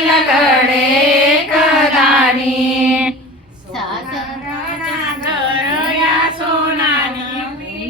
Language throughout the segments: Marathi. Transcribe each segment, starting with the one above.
लगडे कदानी सासरच्या सोनानी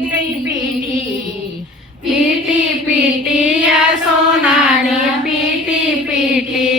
पिटी पिटी पिटी या सोनानी पिटी पिटी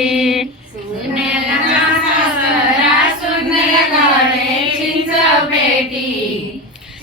सुनेला सासरा सुने लगडे चिंच पेटी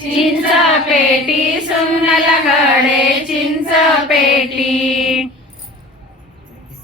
चिंच पेटी सुन लगडे चिंच पेटी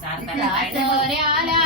सासऱ्याला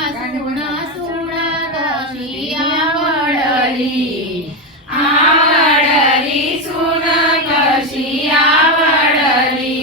सुन कशी आवडली आवडली सुन कशी आवडली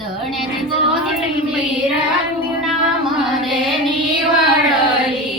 धण्याची कोथिंबीर गुणामध्ये निवडली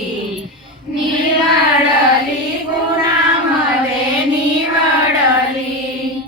निवडली गुणामध्ये निवडली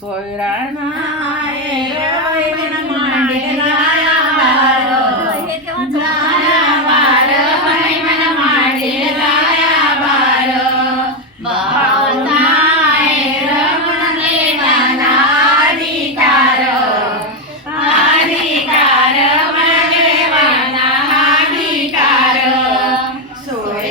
सोयराना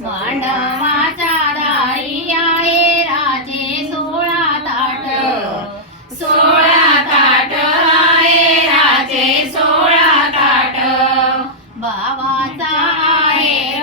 मांडवाच्या दारी आहे राजे 16 ताट 16 ताट आहे राजे 16 ताट भावाचा आहे